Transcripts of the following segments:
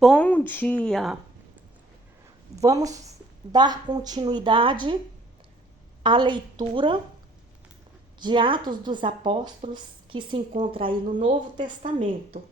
Bom dia! Vamos dar continuidade à leitura de Atos dos Apóstolos, que se encontra aí no Novo Testamento.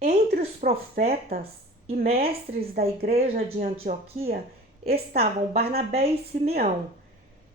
Entre os profetas e mestres da igreja de Antioquia estavam Barnabé e Simeão,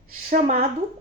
chamado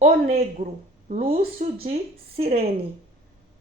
o Negro, Lúcio de Cirene,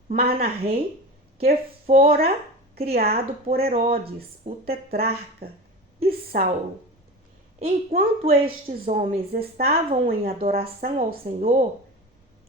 Manahem, que fora criado por Herodes, o tetrarca, e Saulo. Enquanto estes homens estavam em adoração ao Senhor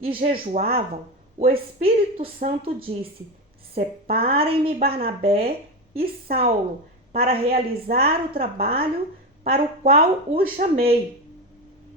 e jejuavam, o Espírito Santo disse: separem-me Barnabé e Saulo para realizar o trabalho para o qual os chamei.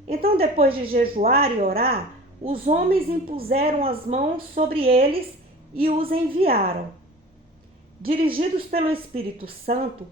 Então, depois de jejuar e orar, os homens impuseram as mãos sobre eles e os enviaram. Dirigidos pelo Espírito Santo,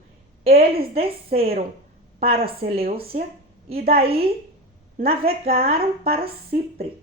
eles desceram para Seleucia e daí navegaram para Cipre,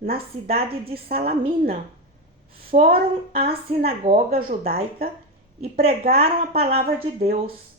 na cidade de Salamina. Foram à sinagoga judaica e pregaram a palavra de Deus.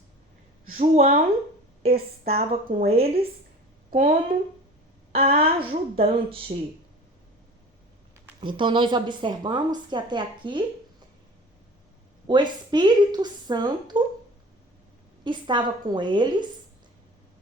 João estava com eles como ajudante. Então, nós observamos que até aqui o Espírito Santo estava com eles,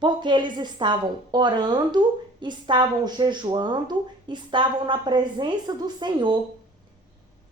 porque eles estavam orando, estavam jejuando, estavam na presença do Senhor.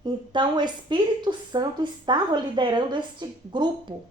Então, o Espírito Santo estava liderando este grupo.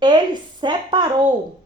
Ele separou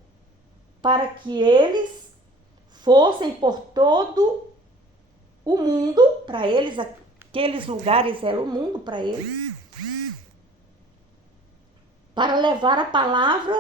para que eles fossem por todo o mundo, para eles, aqueles lugares eram o mundo para eles, para levar a palavra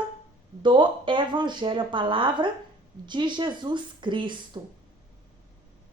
do Evangelho, a palavra de Jesus Cristo.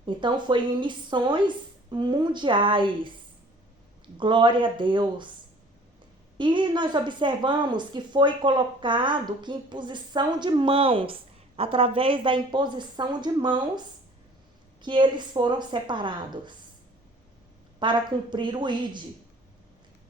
Então, foi em missões mundiais. Glória a Deus. E nós observamos que foi colocado que imposição de mãos, através da imposição de mãos, que eles foram separados para cumprir o ID.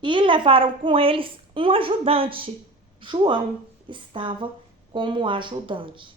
E levaram com eles um ajudante. João estava como ajudante.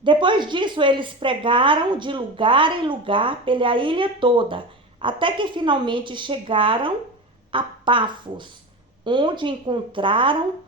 Depois disso, eles pregaram de lugar em lugar pela ilha toda, até que finalmente chegaram a Pafos, onde encontraram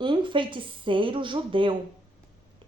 um feiticeiro judeu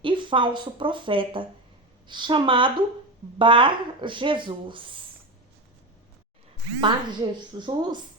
e falso profeta, chamado Bar-Jesus. Bar-Jesus,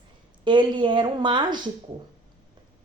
ele era um mágico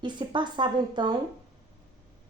e se passava então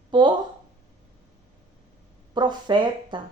por profeta.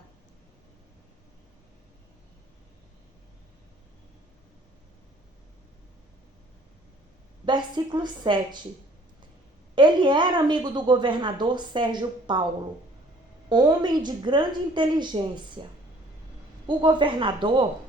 Versículo 7. Ele era amigo do governador Sérgio Paulo, homem de grande inteligência. O governador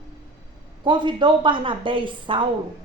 convidou Barnabé e Saulo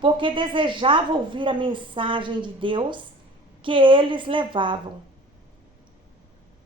porque desejava ouvir a mensagem de Deus que eles levavam.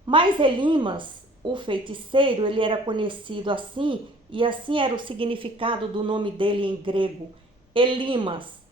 Mas Elimas, o feiticeiro, ele era conhecido assim, e assim era o significado do nome dele em grego, Elimas,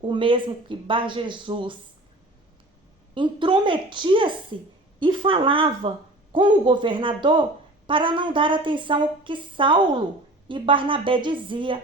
o mesmo que Bar-Jesus, intrometia-se e falava com o governador para não dar atenção ao que Saulo e Barnabé diziam,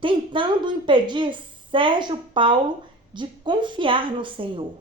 tentando impedir Sérgio Paulo de confiar no Senhor.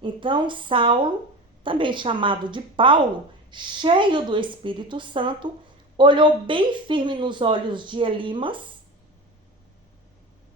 Então Saulo, também chamado de Paulo, cheio do Espírito Santo, olhou bem firme nos olhos de Elimas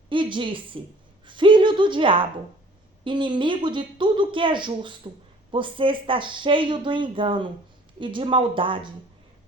e disse: filho do diabo, inimigo de tudo que é justo, você está cheio do engano e de maldade.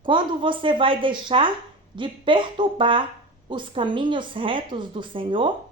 Quando você vai deixar de perturbar os caminhos retos do Senhor?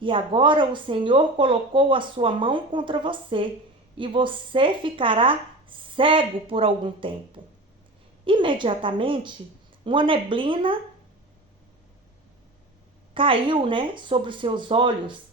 E agora o Senhor colocou a sua mão contra você e você ficará cego por algum tempo. Imediatamente, uma neblina caiu, sobre os seus olhos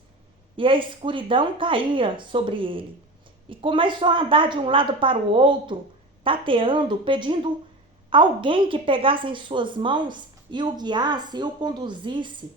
e a escuridão caía sobre ele. E começou a andar de um lado para o outro, tateando, pedindo alguém que pegasse em suas mãos e o guiasse e o conduzisse.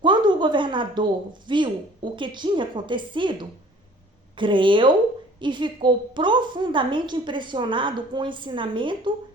Quando o governador viu o que tinha acontecido, creu e ficou profundamente impressionado com o ensinamento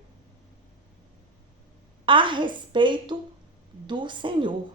a respeito do Senhor.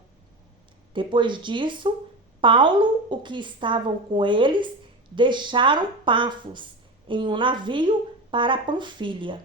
Depois disso, Paulo, o que estavam com eles, deixaram Pafos em um navio para Panfilha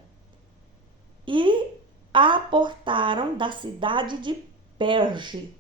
e aportaram da cidade de Perge.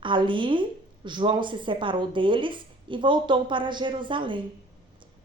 Ali, João se separou deles e voltou para Jerusalém.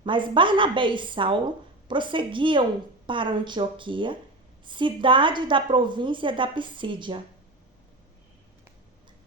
Mas Barnabé e Saulo prosseguiam para Antioquia, cidade da província da Pisídia.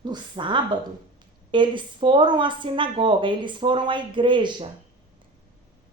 No sábado, eles foram à sinagoga, eles foram à igreja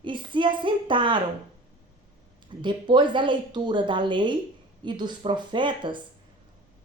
e se assentaram. Depois da leitura da lei e dos profetas,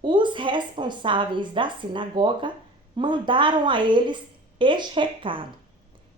os responsáveis da sinagoga mandaram a eles este recado: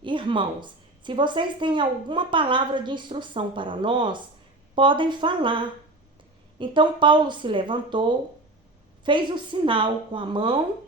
irmãos, se vocês têm alguma palavra de instrução para nós, podem falar. Então Paulo se levantou, fez o sinal com a mão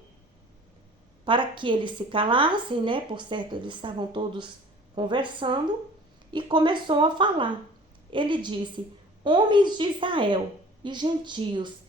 para que eles se calassem, né? Por certo, eles estavam todos conversando, e começou a falar. Ele disse: homens de Israel e gentios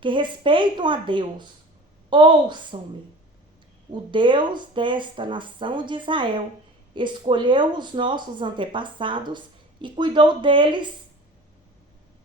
que respeitam a Deus, ouçam-me. O Deus desta nação de Israel escolheu os nossos antepassados e cuidou deles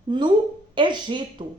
no Egito,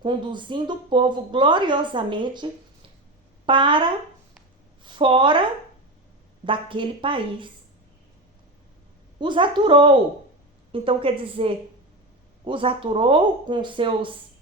conduzindo o povo gloriosamente para fora daquele país. Os aturou. Então, quer dizer, os aturou com seus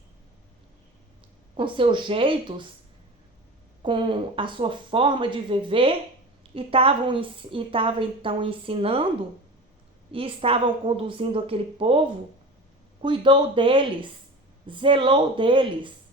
jeitos, com a sua forma de viver, e estava então ensinando e estavam conduzindo aquele povo, cuidou deles, zelou deles.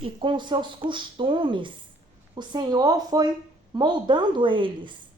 E com seus costumes, o Senhor foi moldando eles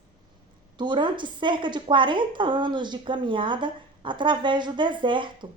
durante cerca de 40 anos de caminhada através do deserto.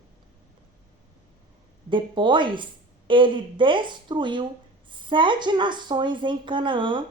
Depois, ele destruiu 7 nações em Canaã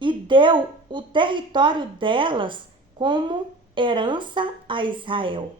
e deu o território delas como herança a Israel.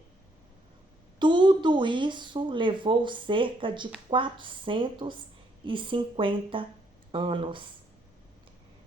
Tudo isso levou cerca de 450 anos.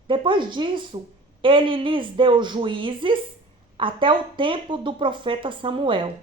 Depois disso, ele lhes deu juízes até o tempo do profeta Samuel.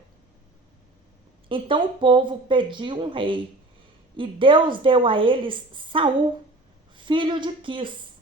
Então o povo pediu um rei, e Deus deu a eles Saul, filho de Quis,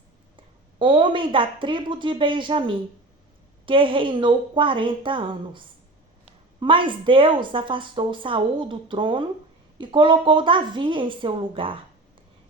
homem da tribo de Benjamim, que reinou 40 anos. Mas Deus afastou Saul do trono e colocou Davi em seu lugar.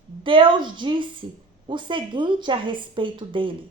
Deus disse o seguinte a respeito dele: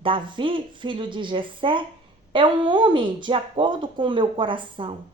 Davi, filho de Jessé, é um homem de acordo com o meu coração.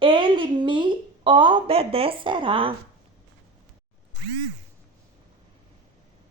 Ele me obedecerá.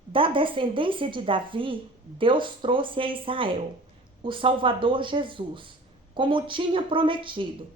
Da descendência de Davi, Deus trouxe a Israel o Salvador Jesus, como tinha prometido.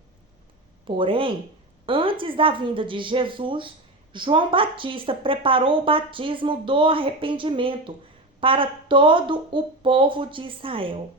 Porém, antes da vinda de Jesus, João Batista preparou o batismo do arrependimento para todo o povo de Israel.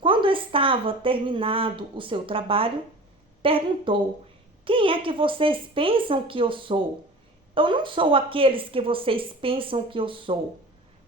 Quando estava terminado o seu trabalho, perguntou: quem é que vocês pensam que eu sou? Eu não sou aqueles que vocês pensam que eu sou.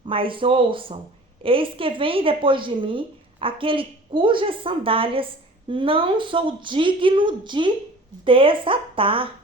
Mas ouçam, eis que vem depois de mim aquele cujas sandálias não sou digno de desatar.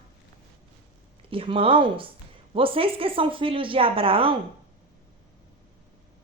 Irmãos, vocês que são filhos de Abraão,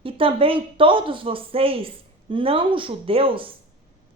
e também todos vocês, não judeus,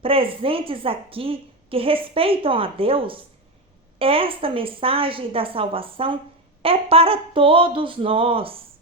presentes aqui, que respeitam a Deus, esta mensagem da salvação é para todos nós.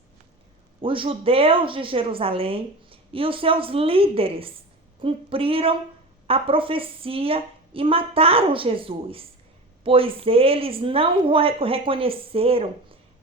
Os judeus de Jerusalém e os seus líderes cumpriram a profecia e mataram Jesus, pois eles não o reconheceram,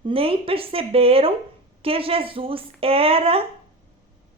nem perceberam que Jesus era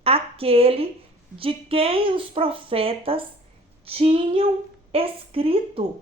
aquele de quem os profetas tinham escrito,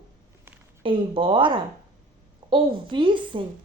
embora ouvissem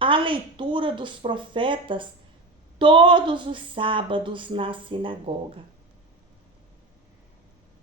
a leitura dos profetas todos os sábados na sinagoga.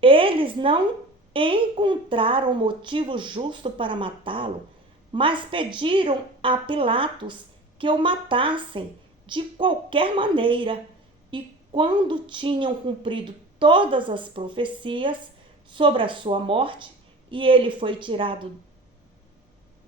Eles não encontraram motivo justo para matá-lo, mas pediram a Pilatos que o matassem de qualquer maneira. E quando tinham cumprido todas as profecias sobre a sua morte, e ele foi tirado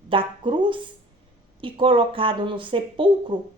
da cruz e colocado no sepulcro,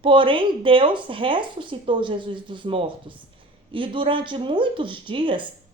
porém Deus ressuscitou Jesus dos mortos. E durante muitos dias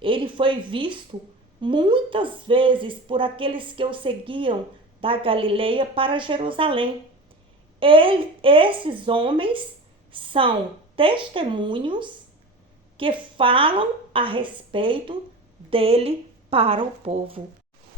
ele foi visto muitas vezes por aqueles que o seguiam da Galileia para Jerusalém. Esses homens são testemunhos que falam a respeito dele para o povo.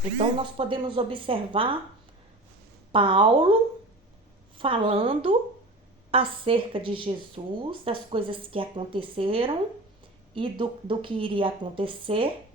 Então nós podemos observar Paulo falando acerca de Jesus, das coisas que aconteceram e do que iria acontecer.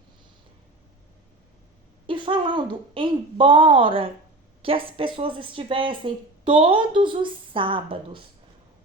E falando, embora que as pessoas estivessem todos os sábados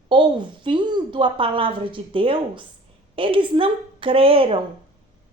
ouvindo a palavra de Deus, eles não creram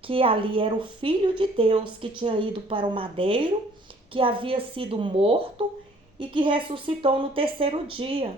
que ali era o Filho de Deus que tinha ido para o madeiro, que havia sido morto e que ressuscitou no terceiro dia.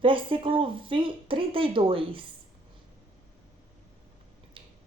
Versículo 32.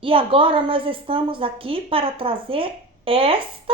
E agora nós estamos aqui para trazer esta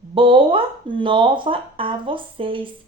boa nova a vocês,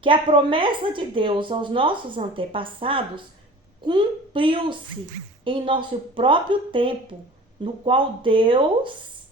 que a promessa de Deus aos nossos antepassados cumpriu-se em nosso próprio tempo, no qual Deus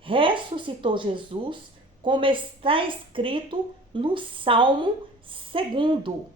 ressuscitou Jesus, como está escrito no Salmo 2.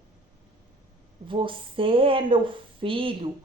Você é meu filho,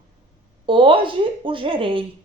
hoje o gerei.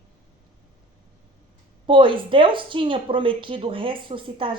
Pois Deus tinha prometido ressuscitar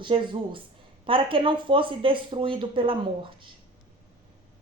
Jesus para que não fosse destruído pela morte.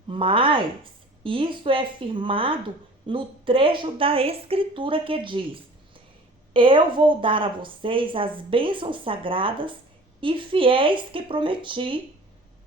Mas isso é firmado no trecho da Escritura que diz: eu vou dar a vocês as bênçãos sagradas e fiéis que prometi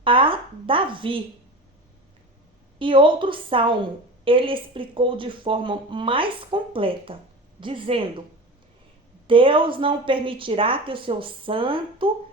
a Davi. E outro salmo, ele explicou de forma mais completa, dizendo: Deus não permitirá que o seu santo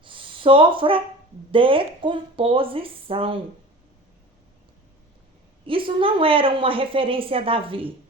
sofra decomposição. Isso não era uma referência a Davi,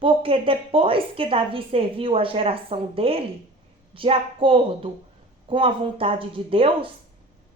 porque depois que Davi serviu a geração dele, de acordo com a vontade de Deus,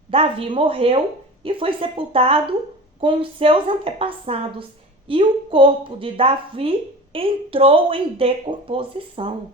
Davi morreu e foi sepultado com os seus antepassados, e o corpo de Davi entrou em decomposição.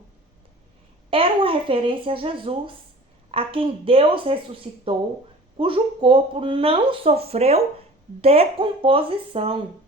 Era uma referência a Jesus, a quem Deus ressuscitou, cujo corpo não sofreu decomposição.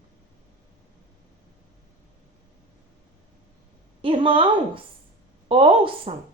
Irmãos, ouçam,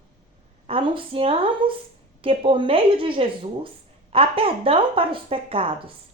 anunciamos que por meio de Jesus há perdão para os pecados.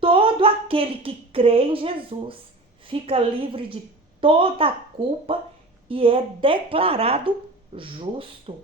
Todo aquele que crê em Jesus fica livre de toda a culpa e é declarado justo.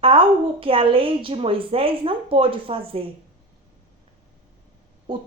Algo que a lei de Moisés não pôde fazer.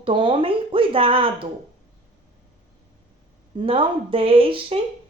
Tomem cuidado. Não deixem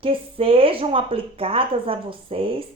que sejam aplicadas a vocês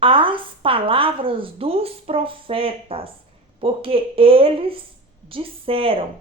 as palavras dos profetas, porque eles disseram: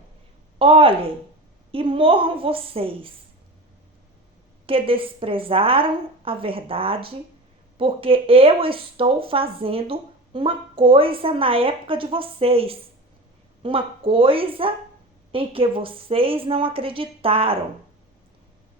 olhem e morram vocês, que desprezaram a verdade, porque eu estou fazendo uma coisa na época de vocês, uma coisa em que vocês não acreditaram.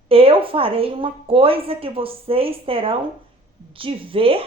Eu farei uma coisa que vocês terão de ver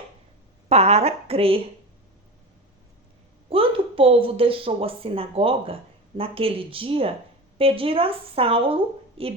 para crer. Quando o povo deixou a sinagoga naquele dia, pediram a Saulo e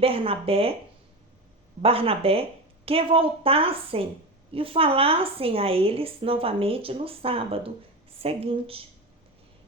Barnabé que voltassem e falassem a eles novamente no sábado seguinte.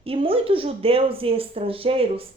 E muitos judeus e estrangeiros,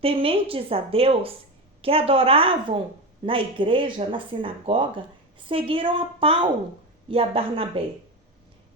tementes a Deus, que adoravam na igreja, na sinagoga, seguiram a Paulo e a Barnabé,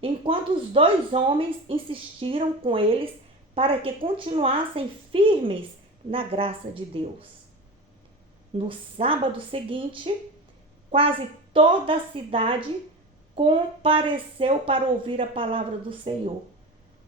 enquanto os dois homens insistiram com eles para que continuassem firmes na graça de Deus. No sábado seguinte, quase toda a cidade compareceu para ouvir a palavra do Senhor.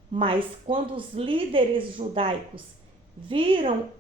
Mas quando os líderes judaicos viram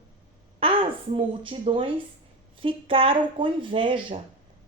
as multidões, ficaram com inveja,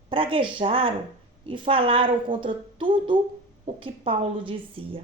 praguejaram e falaram contra tudo o que Paulo dizia.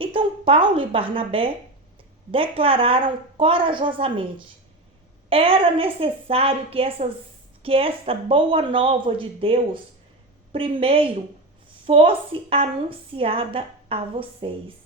Então Paulo e Barnabé declararam corajosamente: era necessário que esta boa nova de Deus primeiro fosse anunciada a vocês,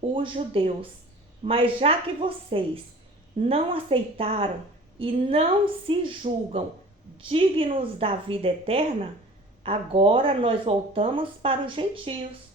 os judeus, mas já que vocês não aceitaram e não se julgam dignos da vida eterna, agora nós voltamos para os gentios,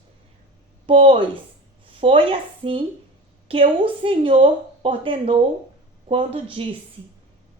pois foi assim que o Senhor ordenou quando disse: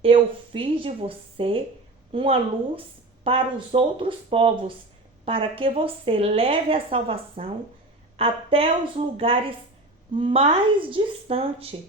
eu fiz de você uma luz para os outros povos, para que você leve a salvação até os lugares mais distantes.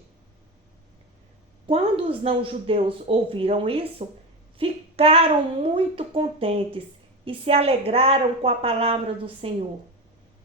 Quando os não-judeus ouviram isso, ficaram muito contentes e se alegraram com a palavra do Senhor.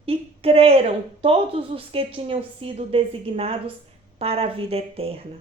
E creram todos os que tinham sido designados para a vida eterna.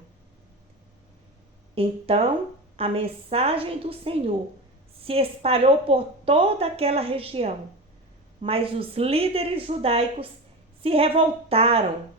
Então, a mensagem do Senhor se espalhou por toda aquela região, mas os líderes judaicos se revoltaram,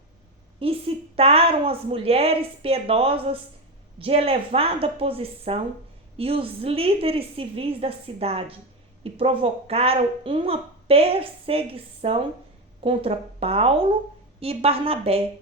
incitaram as mulheres piedosas de elevada posição e os líderes civis da cidade e provocaram uma perseguição contra Paulo e Barnabé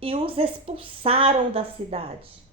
e os expulsaram da cidade.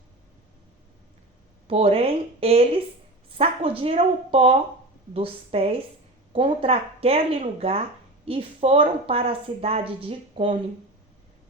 Porém, eles sacudiram o pó dos pés contra aquele lugar e foram para a cidade de Icônio.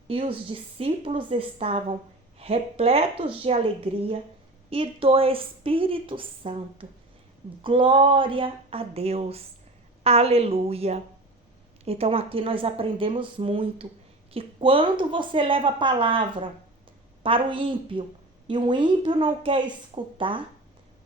E os discípulos estavam repletos de alegria e do Espírito Santo. Glória a Deus. Aleluia. Então aqui nós aprendemos muito que quando você leva a palavra para o ímpio e o ímpio não quer escutar,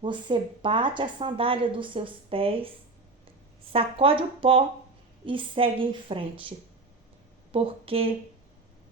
você bate a sandália dos seus pés, sacode o pó e segue em frente. Porque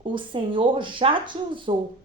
o Senhor já te usou,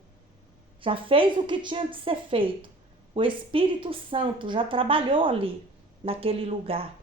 já fez o que tinha de ser feito. O Espírito Santo já trabalhou ali, naquele lugar.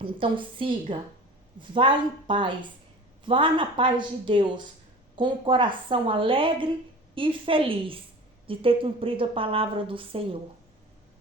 Então siga, vá em paz, vá na paz de Deus, com o coração alegre e feliz de ter cumprido a palavra do Senhor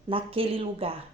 naquele lugar.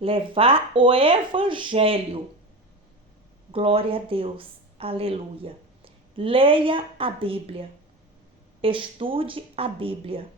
Levar o Evangelho. Glória a Deus, aleluia. Leia a Bíblia, estude a Bíblia,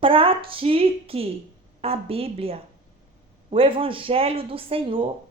pratique a Bíblia, o Evangelho do Senhor.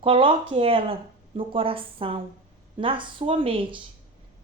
Coloque ela no coração, na sua mente.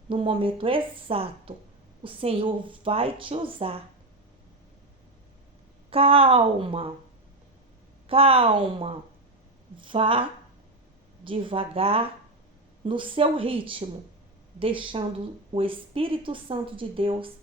No momento exato, o Senhor vai te usar. Calma, calma, vá devagar no seu ritmo, deixando o Espírito Santo de Deus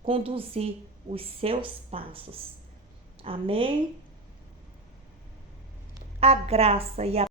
conduzir os seus passos. Amém? A graça e a